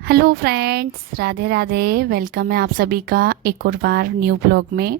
Hello friends, Radhe Radhe. Welcome है आप सभी का एक और बार न्यू ब्लॉग में।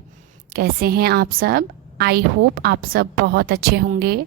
कैसे हैं आप सब? आई होप आप सब बहुत अच्छे होंगे।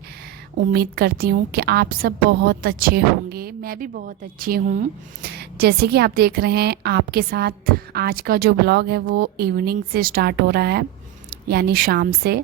उम्मीद करती हूँ कि आप सब बहुत अच्छे होंगे। मैं भी बहुत अच्छी हूँ। जैसे कि आप देख रहे हैं, आपके साथ आज का जो ब्लॉग है वो इवनिंग से स्टार्ट हो रहा है, यानी शाम से।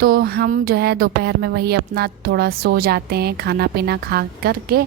तो हम जो है दोपहर में वही अपना थोड़ा सो जाते हैं, खाना पीना खा कर के,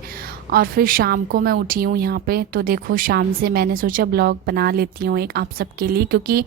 और फिर शाम को मैं उठी हूँ यहाँ पे। तो देखो, शाम से मैंने सोचा ब्लॉग बना लेती हूँ एक आप सबके लिए, क्योंकि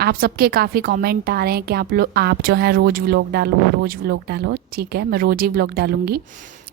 आप सबके काफ़ी कमेंट आ रहे हैं कि आप जो है रोज़ व्लॉग डालो, रोज़ व्लॉग डालो। ठीक है, मैं रोज़ ही व्लॉग डालूँगी।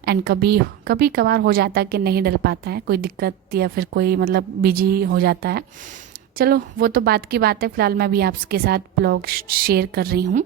एंड कभी कभी कभार हो जाता है कि नहीं डल पाता है, कोई दिक्कत या फिर कोई मतलब बिजी हो जाता है। चलो, वो तो बात की बात है। फ़िलहाल मैं भी आपके साथ ब्लॉग शेयर कर रही हूँ।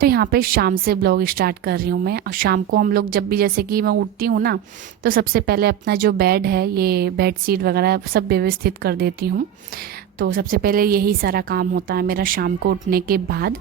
तो यहाँ पे शाम से ब्लॉग स्टार्ट कर रही हूँ मैं। और शाम को हम लोग जब भी, जैसे कि मैं उठती हूँ ना, तो सबसे पहले अपना जो बेड है, ये बेड शीट वगैरह सब व्यवस्थित कर देती हूँ। तो सबसे पहले यही सारा काम होता है मेरा शाम को उठने के बाद।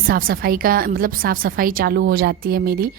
साफ़ सफाई का मतलब साफ़ सफाई चालू हो जाती है मेरी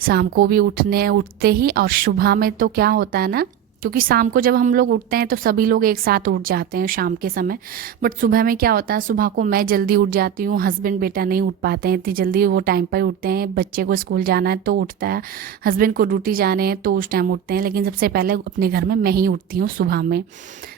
शाम को भी उठते ही। और सुबह में तो क्या होता है ना, क्योंकि शाम को जब हम लोग उठते हैं तो सभी लोग एक साथ उठ जाते हैं शाम के समय। बट सुबह में क्या होता है, सुबह को मैं जल्दी उठ जाती हूँ, हस्बैंड बेटा नहीं उठ पाते हैं इतनी जल्दी। वो टाइम पर उठते हैं, बच्चे को स्कूल जाना है तो उठता है, हस्बैंड को ड्यूटी जाने हैं तो उस टाइम उठते हैं। लेकिन सबसे पहले अपने घर में मैं ही उठती हूँ सुबह में।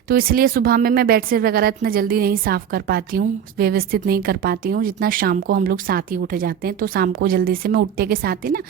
तो इसलिए सुबह में मैं बेडशीट वगैरह इतना जल्दी नहीं साफ़ कर पाती हूँ, व्यवस्थित नहीं कर पाती हूँ जितना शाम को हम लोग साथ ही उठ जाते हैं। तो शाम को जल्दी से मैं उठते के साथ ही ना,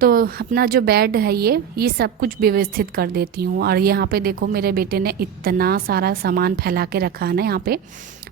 तो अपना जो बेड है ये सब कुछ व्यवस्थित कर देती हूँ। और यहाँ पे देखो, मेरे बेटे ने इतना सारा सामान फैला के रखा है ना यहाँ पे।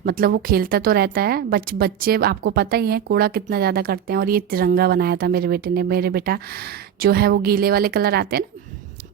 मतलब वो खेलता तो रहता है, बच्चे आपको पता ही है कूड़ा कितना ज़्यादा करते हैं। और ये तिरंगा बनाया था मेरे बेटे ने। मेरे बेटा जो है वो गीले वाले कलर आते हैं ना,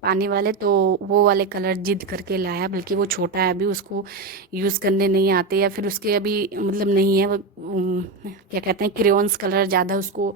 पानी वाले, तो वो वाले कलर जिद करके लाया। बल्कि वो छोटा है अभी, उसको यूज़ करने नहीं आते, या फिर उसके अभी मतलब नहीं है वो क्या कहते हैं, क्रेयॉन्स कलर ज़्यादा उसको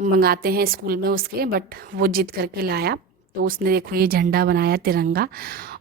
मंगाते हैं स्कूल में उसके। बट वो जिद करके लाया, तो उसने देखो ये झंडा बनाया तिरंगा,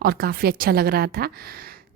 और काफ़ी अच्छा लग रहा था।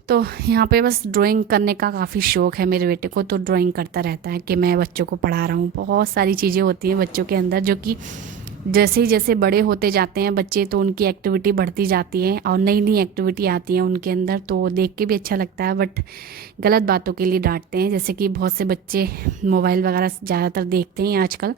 तो यहाँ पे बस ड्राइंग करने का काफ़ी शौक़ है मेरे बेटे को। तो ड्राइंग करता रहता है कि मैं बच्चों को पढ़ा रहा हूँ। बहुत सारी चीज़ें होती हैं बच्चों के अंदर, जो कि जैसे ही जैसे बड़े होते जाते हैं बच्चे, तो उनकी एक्टिविटी बढ़ती जाती है और नई नई एक्टिविटी आती हैं उनके अंदर। तो देख के भी अच्छा लगता है। बट गलत बातों के लिए डांटते हैं, जैसे कि बहुत से बच्चे मोबाइल वगैरह ज़्यादातर देखते हैं आजकल,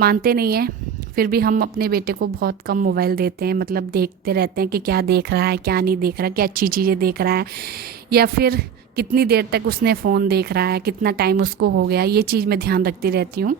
मानते नहीं हैं। फिर भी हम अपने बेटे को बहुत कम मोबाइल देते हैं, मतलब देखते रहते हैं कि क्या देख रहा है, क्या नहीं देख रहा, क्या अच्छी चीज़ें देख रहा है, या फिर कितनी देर तक उसने फ़ोन देख रहा है, कितना टाइम उसको हो गया। ये चीज़ मैं ध्यान रखती रहती हूँ।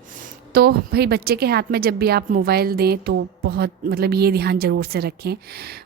तो भाई, बच्चे के हाथ में जब भी आप मोबाइल दें तो बहुत मतलब ये ध्यान ज़रूर से रखें।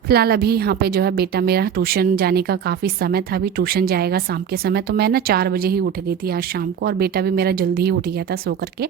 फ़िलहाल अभी यहाँ पे जो है बेटा मेरा ट्यूशन जाने का काफ़ी समय था, अभी ट्यूशन जाएगा शाम के समय। तो मैं ना 4 बजे ही उठ गई थी आज शाम को, और बेटा भी मेरा जल्दी ही उठ गया था सो करके।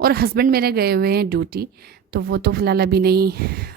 और हस्बैंड मेरे गए हुए हैं ड्यूटी, तो वो तो फ़िलहाल अभी नहीं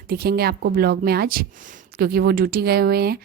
दिखेंगे आपको ब्लॉग में आज, क्योंकि वो ड्यूटी गए हुए हैं।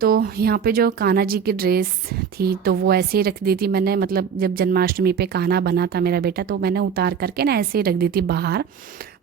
तो यहाँ पे जो कान्हा जी की ड्रेस थी, तो वो ऐसे ही रख दी थी मैंने। मतलब जब जन्माष्टमी पे कान्हा बना था मेरा बेटा, तो मैंने उतार करके ना ऐसे ही रख दी थी बाहर।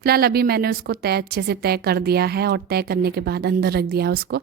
फिलहाल अभी मैंने उसको अच्छे से तय कर दिया है, और तय करने के बाद अंदर रख दिया उसको।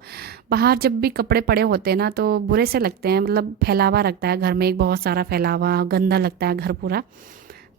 बाहर जब भी कपड़े पड़े होते हैं ना, तो बुरे से लगते हैं, मतलब फैलावा रखता है घर में, एक बहुत सारा फैलावा, गंदा लगता है घर पूरा।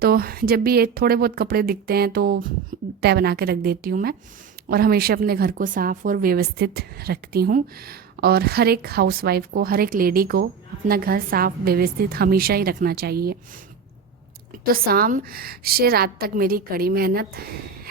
तो जब भी ये थोड़े बहुत कपड़े दिखते हैं तो तय बना के रख देती हूँ मैं। और हमेशा अपने घर को साफ़ और व्यवस्थित रखती हूँ। और हर एक हाउसवाइफ को, हर एक लेडी को अपना घर साफ़ व्यवस्थित हमेशा ही रखना चाहिए। तो शाम से रात तक मेरी कड़ी मेहनत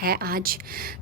है आज।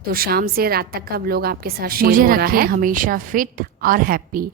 तो शाम से रात तक का ब्लॉग आपके साथ शेयर हो रहा है। हमेशा फिट और हैप्पी।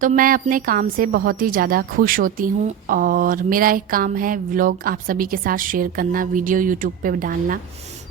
तो मैं अपने काम से बहुत ही ज़्यादा खुश होती हूँ, और मेरा एक काम है व्लॉग आप सभी के साथ शेयर करना, वीडियो यूट्यूब पे डालना।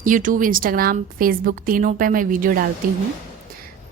यूट्यूब, इंस्टाग्राम, फेसबुक, तीनों पे मैं वीडियो डालती हूँ।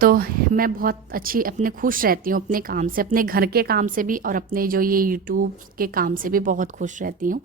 तो मैं बहुत अच्छी अपने खुश रहती हूँ अपने काम से, अपने घर के काम से भी, और अपने जो ये यूट्यूब के काम से भी बहुत खुश रहती हूँ।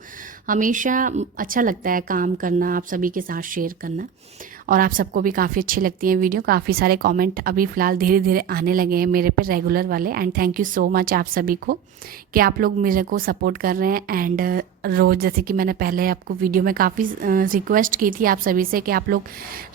हमेशा अच्छा लगता है काम करना, आप सभी के साथ शेयर करना। और आप सबको भी काफ़ी अच्छी लगती है वीडियो। काफ़ी सारे कमेंट अभी फ़िलहाल धीरे धीरे आने लगे हैं मेरे पे, रेगुलर वाले। And thank you so much आप सभी को कि आप लोग मेरे को सपोर्ट कर रहे हैं। एंड रोज़, जैसे कि मैंने पहले आपको वीडियो में काफ़ी रिक्वेस्ट की थी आप सभी से कि आप लोग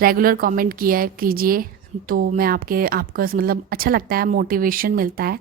रेगुलर कमेंट किया कीजिए, तो मैं आपका मतलब अच्छा लगता है, मोटिवेशन मिलता है।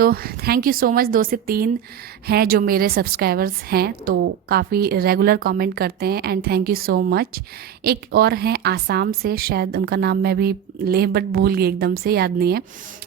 तो थैंक यू सो मच। 2 से 3 हैं जो मेरे सब्सक्राइबर्स हैं, तो काफ़ी रेगुलर कमेंट करते हैं and thank you so much. एक और हैं आसाम से, शायद उनका नाम मैं भी ले बट भूल गई, एकदम से याद नहीं है।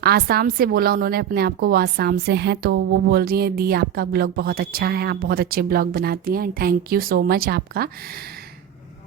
आसाम से बोला उन्होंने अपने आप को, वो आसाम से हैं, तो वो बोल रही हैं दी आपका ब्लॉग बहुत अच्छा है, आप बहुत अच्छे ब्लॉग बनाती हैं and thank you so much आपका।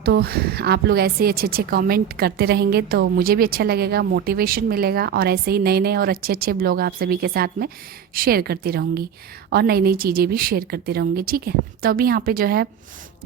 तो आप लोग ऐसे ही अच्छे अच्छे कमेंट करते रहेंगे तो मुझे भी अच्छा लगेगा, मोटिवेशन मिलेगा, और ऐसे ही नए नए और अच्छे अच्छे ब्लॉग आप सभी के साथ में शेयर करती रहूँगी और नई नई चीज़ें भी शेयर करती रहूँगी, ठीक है। तो अभी यहाँ पे जो है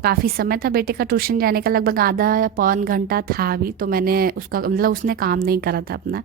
काफ़ी समय था बेटे का ट्यूशन जाने का, लगभग आधा या पौन घंटा था अभी, तो मैंने उसका मतलब उसने काम नहीं करा था अपना,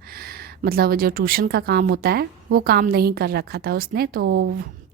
मतलब जो ट्यूशन का काम होता है वो काम नहीं कर रखा था उसने।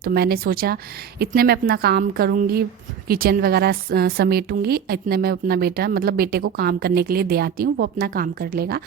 तो मैंने सोचा इतने में अपना काम करूँगी, किचन वगैरह समेटूंगी, इतने में अपना बेटा मतलब बेटे को काम करने के लिए दे आती हूँ, वो अपना काम कर लेगा।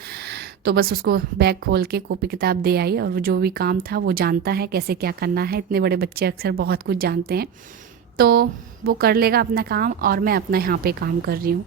तो बस उसको बैग खोल के कॉपी किताब दे आई, और वो जो भी काम था वो जानता है कैसे क्या करना है, इतने बड़े बच्चे अक्सर बहुत कुछ जानते हैं, तो वो कर लेगा अपना काम और मैं अपना यहाँ पे काम कर रही हूँ।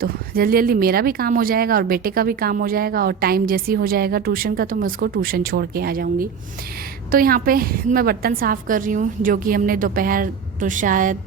तो जल्दी जल्दी मेरा भी काम हो जाएगा और बेटे का भी काम हो जाएगा, और टाइम जैसे ही हो जाएगा ट्यूशन का तो मैं उसको ट्यूशन छोड़ के आ जाऊँगी। तो यहाँ पे मैं बर्तन साफ़ कर रही हूँ, जो कि हमने दोपहर तो शायद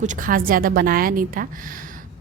कुछ खास ज़्यादा बनाया नहीं था,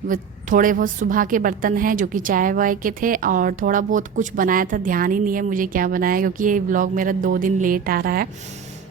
वो थोड़े बहुत सुबह के बर्तन हैं जो कि चाय वाय के थे, और थोड़ा बहुत कुछ बनाया था, ध्यान ही नहीं है मुझे क्या बनाया, क्योंकि ये ब्लॉग मेरा 2 दिन लेट आ रहा है।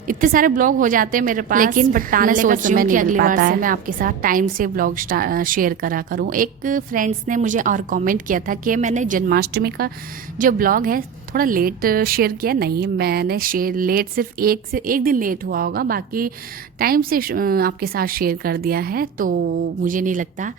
इतने सारे ब्लॉग हो जाते हैं मेरे पास, लेकिन बट मैं टालने का सोच में कि नहीं मिल अगली बार पाता से है। मैं आपके साथ टाइम से ब्लॉग शेयर करा करूँ। एक फ्रेंड्स ने मुझे और कमेंट किया था कि मैंने जन्माष्टमी का जो ब्लॉग है थोड़ा लेट शेयर किया, नहीं मैंने शेयर लेट सिर्फ एक दिन लेट हुआ होगा, बाकी टाइम से आपके साथ शेयर कर दिया है, तो मुझे नहीं लगता।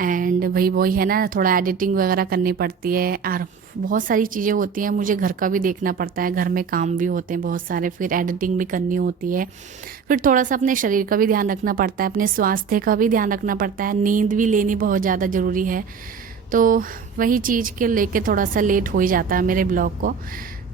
एंड वही है ना, थोड़ा एडिटिंग वगैरह करनी पड़ती है और बहुत सारी चीज़ें होती हैं, मुझे घर का भी देखना पड़ता है, घर में काम भी होते हैं बहुत सारे, फिर एडिटिंग भी करनी होती है, फिर थोड़ा सा अपने शरीर का भी ध्यान रखना पड़ता है, अपने स्वास्थ्य का भी ध्यान रखना पड़ता है, नींद भी लेनी बहुत ज़्यादा ज़रूरी है। तो वही चीज़ के लेके थोड़ा सा लेट हो ही जाता है मेरे ब्लॉग को,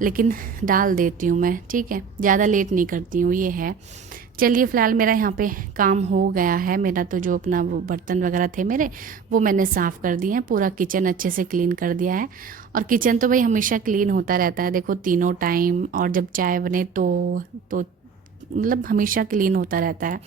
लेकिन डाल देती हूँ मैं, ठीक है, ज़्यादा लेट नहीं करती हूँ, ये है। चलिए फ़िलहाल मेरा यहाँ पे काम हो गया है, मेरा तो जो अपना वो बर्तन वगैरह थे मेरे, वो मैंने साफ़ कर दिए हैं, पूरा किचन अच्छे से क्लीन कर दिया है। और किचन तो भाई हमेशा क्लीन होता रहता है, देखो तीनों टाइम, और जब चाय बने तो मतलब हमेशा क्लीन होता रहता है।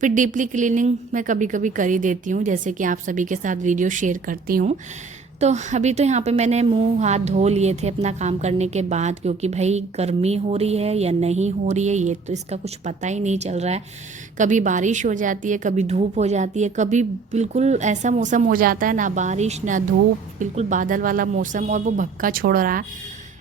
फिर डीपली क्लीनिंग मैं कभी कभी कर ही देती हूँ, जैसे कि आप सभी के साथ वीडियो शेयर करती हूँ। तो अभी तो यहाँ पे मैंने मुंह हाथ धो लिए थे अपना काम करने के बाद, क्योंकि भाई गर्मी हो रही है या नहीं हो रही है ये तो इसका कुछ पता ही नहीं चल रहा है। कभी बारिश हो जाती है, कभी धूप हो जाती है, कभी बिल्कुल ऐसा मौसम हो जाता है, ना बारिश ना धूप, बिल्कुल बादल वाला मौसम, और वो भपका छोड़ रहा है,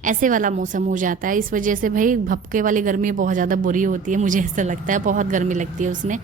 ऐसे वाला मौसम हो जाता है। इस वजह से भाई भपके वाली गर्मी बहुत ज़्यादा बुरी होती है, मुझे ऐसा लगता है, बहुत गर्मी लगती है उसमें।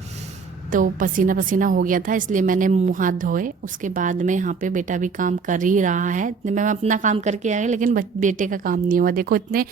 तो पसीना पसीना हो गया था, इसलिए मैंने मुंह हाथ धोए, उसके बाद में यहाँ पे बेटा भी काम कर ही रहा है, इतने में मैं अपना काम करके आ गई, लेकिन बेटे का काम नहीं हुआ। देखो इतने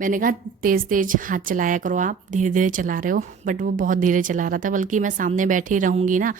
मैंने कहा तेज़ तेज़ हाथ चलाया करो, आप धीरे धीरे चला रहे हो, बट वो बहुत धीरे चला रहा था, बल्कि मैं सामने बैठी रहूँगी ना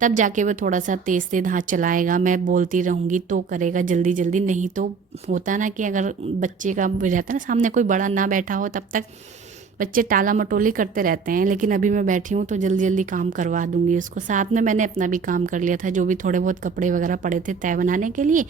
तब जाके वो थोड़ा सा तेज़ तेज़ हाथ चलाएगा, मैं बोलती रहूँगी तो करेगा जल्दी जल्दी, नहीं तो होता ना कि अगर बच्चे का रहता है ना सामने कोई बड़ा ना बैठा हो तब तक बच्चे टाला मटोली करते रहते हैं, लेकिन अभी मैं बैठी हूँ तो जल्दी जल्दी काम करवा दूंगी उसको। साथ में मैंने अपना भी काम कर लिया था, जो भी थोड़े बहुत कपड़े वगैरह पड़े थे तय बनाने के लिए,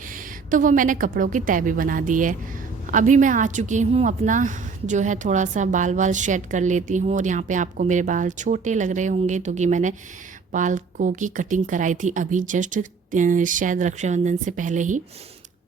तो वो मैंने कपड़ों की तय भी बना दी है। अभी मैं आ चुकी हूँ, अपना जो है थोड़ा सा बाल वाल सेट कर लेती हूँ, और यहाँ पे आपको मेरे बाल छोटे लग रहे होंगे तो कि मैंने बाल को की कटिंग कराई थी अभी जस्ट, शायद रक्षाबंधन से पहले ही।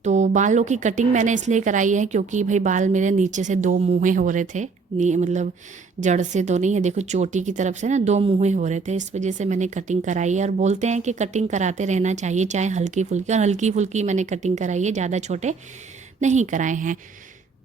तो बालों की कटिंग मैंने इसलिए कराई है क्योंकि भाई बाल मेरे नीचे से 2 मुँहें हो रहे थे, मतलब जड़ से तो नहीं है, देखो चोटी की तरफ से ना 2 मुँहें हो रहे थे, इस वजह से मैंने कटिंग कराई है। और बोलते हैं कि कटिंग कराते रहना चाहिए, चाहे हल्की फुल्की, और हल्की फुल्की मैंने कटिंग कराई है, ज़्यादा छोटे नहीं कराए हैं।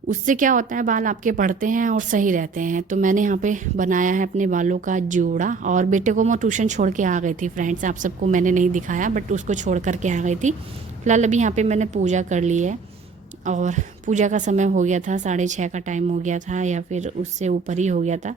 उससे क्या होता है बाल आपके बढ़ते हैं और सही रहते हैं। तो मैंने यहाँ पे बनाया है अपने बालों का जोड़ा, और बेटे को मैं ट्यूशन छोड़ के आ गई थी फ्रेंड्स, आप सबको मैंने नहीं दिखाया बट उसको छोड़ करके आ गई थी। फिलहाल अभी यहाँ पे मैंने पूजा कर ली है, और पूजा का समय हो गया था, 6:30 का टाइम हो गया था, या फिर उससे ऊपर ही हो गया था।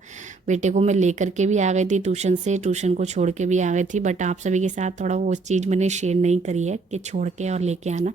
बेटे को मैं लेकर के भी आ गई थी ट्यूशन से, ट्यूशन को छोड़ के भी आ गई थी, बट आप सभी के साथ थोड़ा वो चीज़ मैंने शेयर नहीं करी है कि छोड़ के और लेके आना।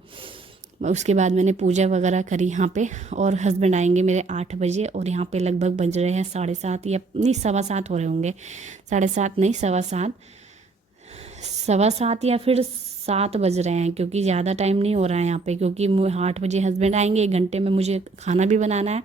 उसके बाद मैंने पूजा वगैरह करी यहाँ पे, और हस्बैंड आएंगे मेरे 8 बजे, और यहाँ पे लगभग बज रहे हैं 7:30 या नहीं 7:15 हो रहे होंगे, 7:30 नहीं 7:15, 7:15 या फिर 7 बज रहे हैं, क्योंकि ज़्यादा टाइम नहीं हो रहा है यहाँ पे, क्योंकि 8 बजे हस्बैंड आएंगे, 1 घंटे में मुझे खाना भी बनाना है,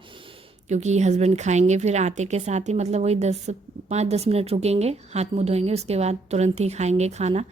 क्योंकि हस्बैंड खाएंगे फिर आते के साथ ही, मतलब वही 5-10 मिनट रुकेंगे, हाथ मुँह धोएंगे, उसके बाद तुरंत ही खाएंगे खाना।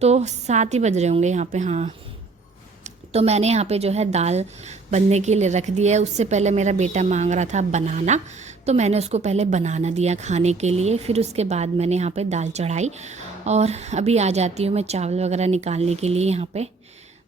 तो 7 ही बज रहे होंगे यहाँ पे। हाँ, तो मैंने यहाँ पे जो है दाल बनने के लिए रख दिया है। उससे पहले मेरा बेटा मांग रहा था बनाना, तो मैंने उसको पहले बनाना दिया खाने के लिए, फिर उसके बाद मैंने यहाँ पे दाल चढ़ाई। और अभी आ जाती हूँ मैं चावल वगैरह निकालने के लिए यहाँ पे।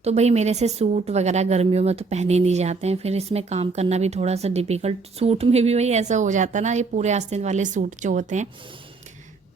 तो भाई मेरे से सूट वगैरह गर्मियों में तो पहने नहीं जाते हैं, फिर इसमें काम करना भी थोड़ा सा डिफ़िकल्ट, सूट में भी वही ऐसा हो जाता है ना, ये पूरे आस्तीन वाले सूट जो होते हैं।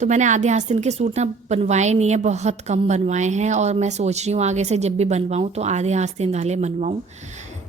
तो मैंने आधे आस्तीन के सूट ना बनवाए नहीं है, बहुत कम बनवाए हैं, और मैं सोच रही हूँ आगे से जब भी बनवाऊँ तो आधे आस्तीन वाले बनवाऊँ।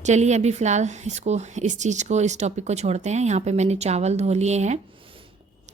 चलिए अभी फ़िलहाल इसको, इस चीज़ को, इस टॉपिक को छोड़ते हैं। यहाँ पे मैंने चावल धो लिए हैं।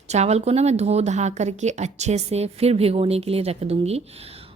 चावल को ना मैं धो धा करके अच्छे से फिर भिगोने के लिए रख दूँगी,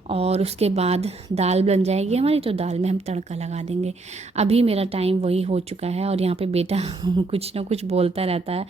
और उसके बाद दाल बन जाएगी हमारी, तो दाल में हम तड़का लगा देंगे। अभी मेरा टाइम वही हो चुका है, और यहाँ पे बेटा कुछ ना कुछ बोलता रहता है,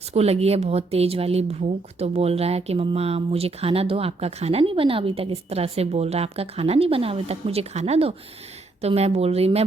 उसको लगी है बहुत तेज़ वाली भूख, तो बोल रहा है कि मम्मा मुझे खाना दो, आपका खाना नहीं बना अभी तक, इस तरह से बोल रहा है, आपका खाना नहीं बना अभी तक, मुझे खाना दो। तो मैं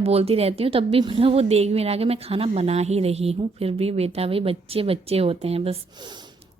बोलती रहती हूँ, तब भी मतलब वो देख भी रहा कि मैं खाना बना ही रही हूँ, फिर भी बेटा भाई बच्चे बच्चे होते हैं बस।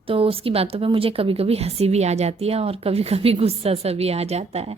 तो उसकी बातों पे मुझे कभी कभी हंसी भी आ जाती है, और कभी कभी गुस्सा सा भी आ जाता है।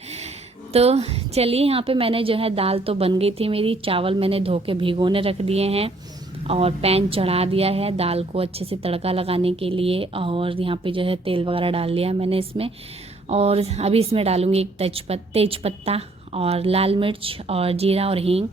तो चलिए, यहाँ पे मैंने जो है, दाल तो बन गई थी मेरी, चावल मैंने धो के भिगोने रख दिए हैं, और पैन चढ़ा दिया है दाल को अच्छे से तड़का लगाने के लिए। और यहाँ पे जो है तेल वगैरह डाल लिया मैंने इसमें, और अभी इसमें डालूँगी एक तेज पत्ता और लाल मिर्च और जीरा और हींग,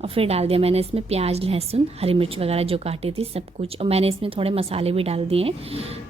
और फिर डाल दिया मैंने इसमें प्याज, लहसुन, हरी मिर्च वगैरह जो काटी थी सब कुछ। और मैंने इसमें थोड़े मसाले भी डाल दिए,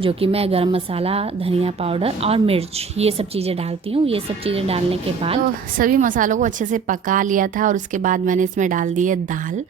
जो कि मैं गरम मसाला, धनिया पाउडर और मिर्च, ये सब चीज़ें डालती हूँ। ये सब चीज़ें डालने के बाद तो सभी मसालों को अच्छे से पका लिया था, और उसके बाद मैंने इसमें डाल दी है दाल।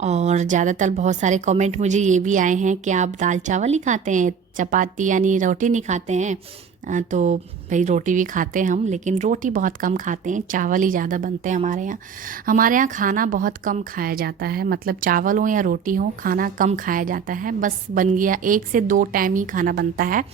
और ज़्यादातर बहुत सारे कमेंट मुझे ये भी आए हैं कि आप दाल चावल ही खाते हैं, चपाती यानी रोटी नहीं खाते हैं। तो भाई रोटी भी खाते हैं हम, लेकिन रोटी बहुत कम खाते हैं, चावल ही ज़्यादा बनते हैं हमारे यहाँ। हमारे यहाँ खाना बहुत कम खाया जाता है, मतलब चावल हो या रोटी हो, खाना कम खाया जाता है। बस बन गया, 1 से 2 टाइम ही खाना बनता है,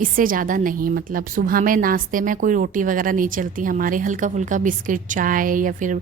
इससे ज़्यादा नहीं। मतलब सुबह में नाश्ते में कोई रोटी वगैरह नहीं चलती हमारे, हल्का फुल्का बिस्किट, चाय या फिर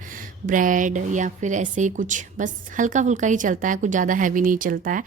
ब्रेड या फिर ऐसे ही कुछ, बस हल्का फुल्का ही चलता है, कुछ ज़्यादा हैवी नहीं चलता है।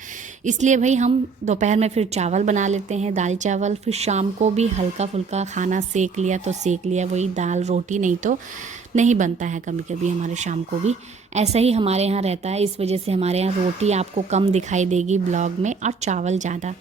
इसलिए भाई हम दोपहर में फिर चावल बना लेते हैं, दाल चावल, फिर शाम को भी हल्का फुल्का खाना सेक लिया तो सेक लिया, वही दाल रोटी, नहीं तो नहीं बनता है कभी कभी हमारे शाम को भी। ऐसा ही हमारे यहाँ रहता है, इस वजह से हमारे यहाँ रोटी आपको कम दिखाई देगी ब्लॉग में, और चावल ज़्यादा।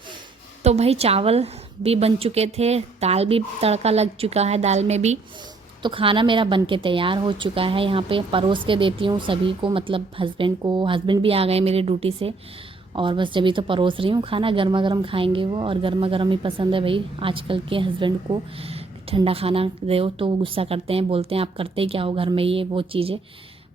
तो भाई चावल भी बन चुके थे, दाल भी तड़का लग चुका है दाल में भी, तो खाना मेरा बन के तैयार हो चुका है। यहाँ पे परोस के देती हूँ सभी को, मतलब हस्बैंड को, हस्बैंड भी आ गए मेरे ड्यूटी से, और बस जब भी तो परोस रही हूँ खाना, गर्मा गर्म खाएंगे वो, और गर्मा गर्म ही पसंद है भाई आजकल के हस्बैंड को। ठंडा खाना दो तो वो गुस्सा करते हैं, बोलते हैं आप करते ही क्या हो घर में, ये वो चीज़ें,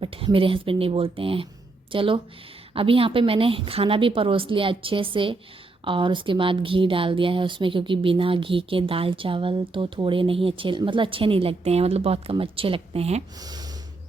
बट मेरे हस्बैंड नहीं बोलते हैं। चलो अभी यहाँ पे मैंने खाना भी परोस लिया अच्छे से, और उसके बाद घी डाल दिया है उसमें, क्योंकि बिना घी के दाल चावल तो थोड़े नहीं अच्छे, मतलब अच्छे नहीं लगते हैं, मतलब बहुत कम अच्छे लगते हैं।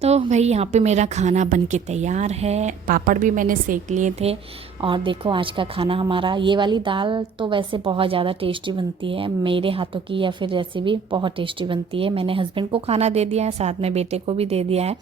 तो भाई यहाँ पे मेरा खाना बन के तैयार है, पापड़ भी मैंने सेक लिए थे। और देखो आज का खाना हमारा, ये वाली दाल तो वैसे बहुत ज़्यादा टेस्टी बनती है मेरे हाथों की, या फिर रेसिपी बहुत टेस्टी बनती है। मैंने हस्बैंड को खाना दे दिया है, साथ में बेटे को भी दे दिया है,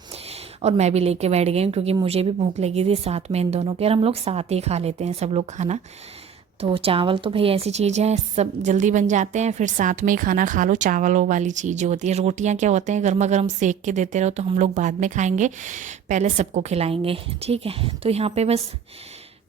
और मैं भी लेके बैठ गई हूँ, क्योंकि मुझे भी भूख लगी थी साथ में इन दोनों के, और हम लोग साथ ही खा लेते हैं सब लोग खाना। तो चावल तो भाई ऐसी चीज़ है, सब जल्दी बन जाते हैं, फिर साथ में ही खाना खा लो, चावलों वाली चीज़ जो होती है। रोटियां क्या होते हैं, गर्मा गर्म सेक के देते रहो, तो हम लोग बाद में खाएंगे, पहले सबको खिलाएंगे, ठीक है। तो यहाँ पे बस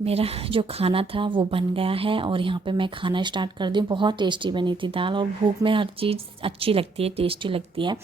मेरा जो खाना था वो बन गया है, और यहाँ पे मैं खाना स्टार्ट कर दी हूँ। बहुत टेस्टी बनी थी दाल, और भूख में हर चीज़ अच्छी लगती है, टेस्टी लगती है।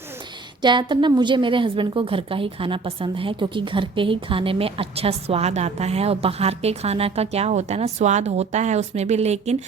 ज़्यादातर ना मुझे, मेरे हस्बैंड को घर का ही खाना पसंद है, क्योंकि घर के ही खाने में अच्छा स्वाद आता है। और बाहर के खाना का क्या होता है ना, स्वाद होता है उसमें भी, लेकिन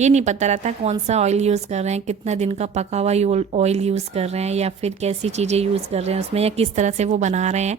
ये नहीं पता रहता कौन सा ऑयल यूज़ कर रहे हैं, कितना दिन का पका हुआ ऑयल यूज़ कर रहे हैं, या फिर कैसी चीज़ें यूज़ कर रहे हैं उसमें, या किस तरह से वो बना रहे हैं।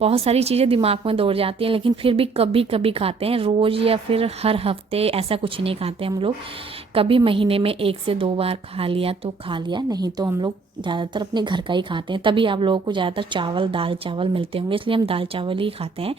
बहुत सारी चीज़ें दिमाग में दौड़ जाती हैं, लेकिन फिर भी कभी कभी खाते हैं, रोज़ या फिर हर हफ्ते ऐसा कुछ नहीं खाते हम लोग। कभी महीने में 1 से 2 बार खा लिया तो खा लिया, नहीं तो हम लोग ज़्यादातर अपने घर का ही खाते हैं। तभी आप लोगों को ज़्यादातर चावल, दाल चावल मिलते होंगे, इसलिए हम दाल चावल ही खाते हैं।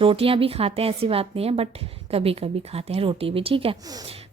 रोटियां भी खाते हैं, ऐसी बात नहीं है, बट कभी कभी खाते हैं रोटी भी, ठीक है।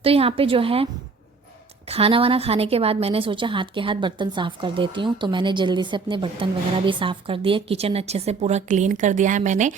तो यहाँ पे जो है खाना वाना खाने के बाद मैंने सोचा हाथ के हाथ बर्तन साफ़ कर देती हूँ, तो मैंने जल्दी से अपने बर्तन वगैरह भी साफ़ कर दिए, किचन अच्छे से पूरा क्लीन कर दिया है मैंने।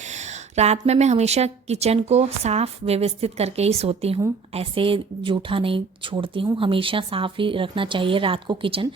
रात में मैं हमेशा किचन को साफ़ व्यवस्थित करके ही सोती हूँ, ऐसे जूठा नहीं छोड़ती हूँ, हमेशा साफ़ ही रखना चाहिए रात को। किचन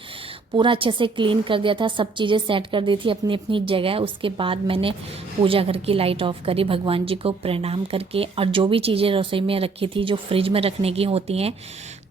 पूरा अच्छे से क्लीन कर दिया था, सब चीज़ें सेट कर दी थी अपनी अपनी जगह। उसके बाद मैंने पूजा घर की लाइट ऑफ करी, भगवान जी को प्रणाम करके, और जो भी चीज़ें रसोई में रखी थी जो फ्रिज में रखने की होती हैं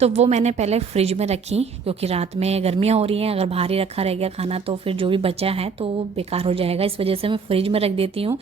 तो वो मैंने पहले फ्रिज में रखी, क्योंकि रात में गर्मियाँ हो रही हैं, अगर बाहर ही रखा रह गया खाना तो फिर जो भी बचा है तो वो बेकार हो जाएगा, इस वजह से मैं फ्रिज में रख देती हूँ।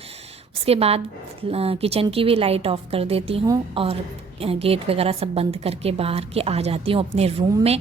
उसके बाद किचन की भी लाइट ऑफ कर देती हूँ और गेट वगैरह सब बंद करके बाहर के आ जाती हूँ अपने रूम में।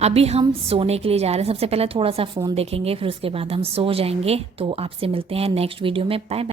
अभी हम सोने के लिए जा रहे हैं, सबसे पहले थोड़ा सा फ़ोन देखेंगे, फिर उसके बाद हम सो जाएंगे। तो आपसे मिलते हैं नेक्स्ट वीडियो में, बाय बाय।